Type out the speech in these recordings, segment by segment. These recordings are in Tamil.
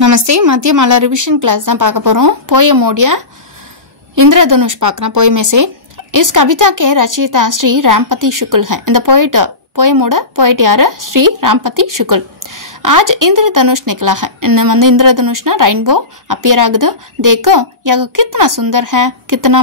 नमस्ते मध्यमाला रिविजन क्लास தான் பார்க்க போறோம் पोएम ओडिया इंद्रधनुष பார்க்கறோம் पोएम में से इस कविता के रचयिता श्री रामपति शुक्ल हैं இந்த पोएम ओड पोएट यार श्री रामपति शुक्ल आज इंद्रधनुष निकला है इनमें வந்து इंद्रधनुष ना रेनबो अपीयर आगुது देखो यह कितना सुंदर है कितना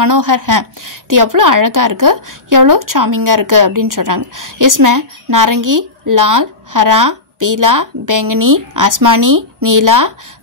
मनोहर है இது எவ்வளவு அழகா இருக்கு எவ்வளவு சார்மிங்கா இருக்கு அப்படினு சொல்றாங்க इसमें नारंगी लाल हरा पीला बैंगनी आसमानी नीला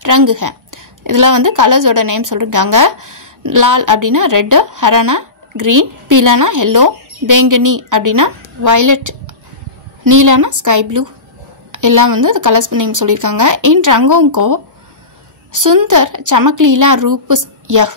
रंग है இதெல்லாம் வந்து கலர்ஸோட நேம் சொல்றாங்க लाल அப்படினா ரெட் ஹரானா கிரீன் பீலானா yellow बैंगनी அப்படினா violet नीलाना स्काई ब्लू எல்லாம் வந்து கலர்ஸ் நேம் சொல்லிருக்காங்க इन रंगों को सुंदर चमकलीला रूप यह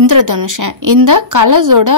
इंद्रधनुष है இந்த கலர்ஸோட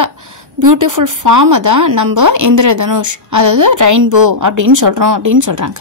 ब्यूटीफुल ஃபார்ம் தான் நம்ம इंद्रधनुष அதாவது ரெயின்போ அப்படினு சொல்றாங்க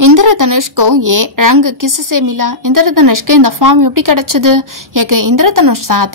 इंद्रधनुष को ये रंग किससे मिला इंद्रधनुष के இந்த ஃபார்ம் எப்படி கிடைச்சது एक इंद्रधनुष साथ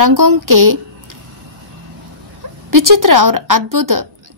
रंगों के विचित्र और अद्भुत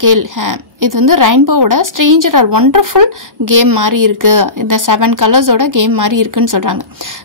खेल है இது வந்து ரெயின்போவோட ஸ்ட்ரேஞ்சர் ஆர் வண்டர்ஃபுல் கேம் மாதிரி இருக்கு இந்த 7 கலர்ஸோட கேம் மாதிரி இருக்குன்னு சொல்றாங்க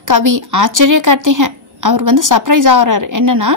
कवि आश्चर्य करते हैं அவர் வந்து सरप्राइज ஆவறாரு என்னன்னா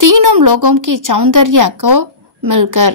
तीनों लोगों की सौंदर्य को मिलकर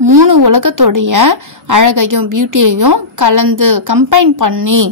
மூணு உலகத்தோடைய அழகையும் பியூட்டியையும் கலந்து கம்பைன் பண்ணி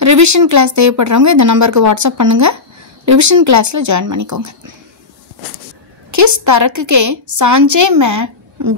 ரிவிஷன் கிளாஸ் தேவைப்படுறவங்க இந்த நம்பருக்கு வாட்ஸ்அப் பண்ணுங்க ரிவிஷன் கிளாஸ்ல ஜாயின் பண்ணிக்கோங்க किस तरह के सांचे में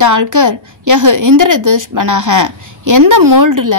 डालकर यह इंद्रधनुष बना है எந்த மோல்டுல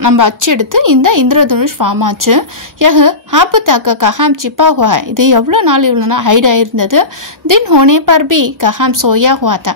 நம்ம அச்செடுத்து இந்த इंद्रधनुष ஃபார்ம் ஆச்சு यह अब तक कहाँ छिपा हुआ है இது எவ்வளவு நாள் இவ்வளவுனா ஹைட் ஆயிருந்தது दिन होने पर भी कहाँ सोया हुआ था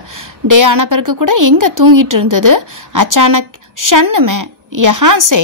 डे आना பிறகு கூட எங்க தூங்கிட்டு இருந்தது अचानक क्षण में यहाँ से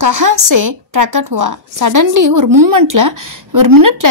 कहाँ से प्रकट हुआ सडनली ஒரு மூமெண்ட்ல ஒரு மினிட்ல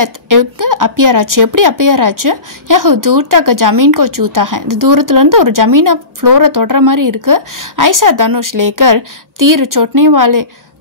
अपीयर ஆச்சு எப்படி अपीयर ஆச்சு यह दूर तक जमीन को छूता है இது தூரத்துல இருந்து ஒரு ஜமீன ஃப்ளோரை தொடற மாதிரி இருக்கு ऐसा धनुष लेकर तीर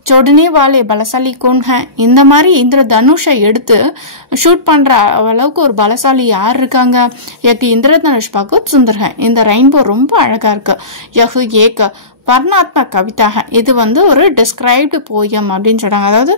छोड़ने वाले बलशाली कौन है இந்த மாதிரி इंद्रधनुषை எடுத்து ஷூட் பண்ற அளவுக்கு ஒரு பலசாலி யார் இருக்காங்க एक इंद्रधनुष बहुत सुंदर है இந்த ரெயின்போ ரொம்ப அழகா இருக்கு यह एक वर्णात्मक कविता है இது வந்து ஒரு डिस्क्राइब्ड पोएम அப்படினு சொல்றாங்க அதாவது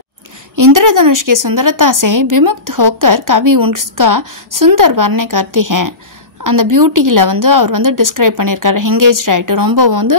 इंद्रधनुष की सुंदरता से विमुक्त होकर कवि उसका सुंदर वर्णन करते हैं அந்த பியூட்டில வந்து அவர் வந்து டிஸ்கிரைப் பண்ணிருக்காரு எங்கேஜ் ஆயிட்டு ரொம்ப வந்து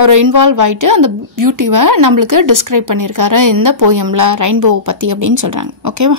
ஒரு இன்வால்வ் ஆயிட்டு அந்த பியூட்டிவை நம்மளுக்கு டிஸ்கிரைப் பண்ணிருக்காரு இந்த போயம்ல ரெயின்போ பத்தி அப்படினு சொல்றாங்க ஓகேவா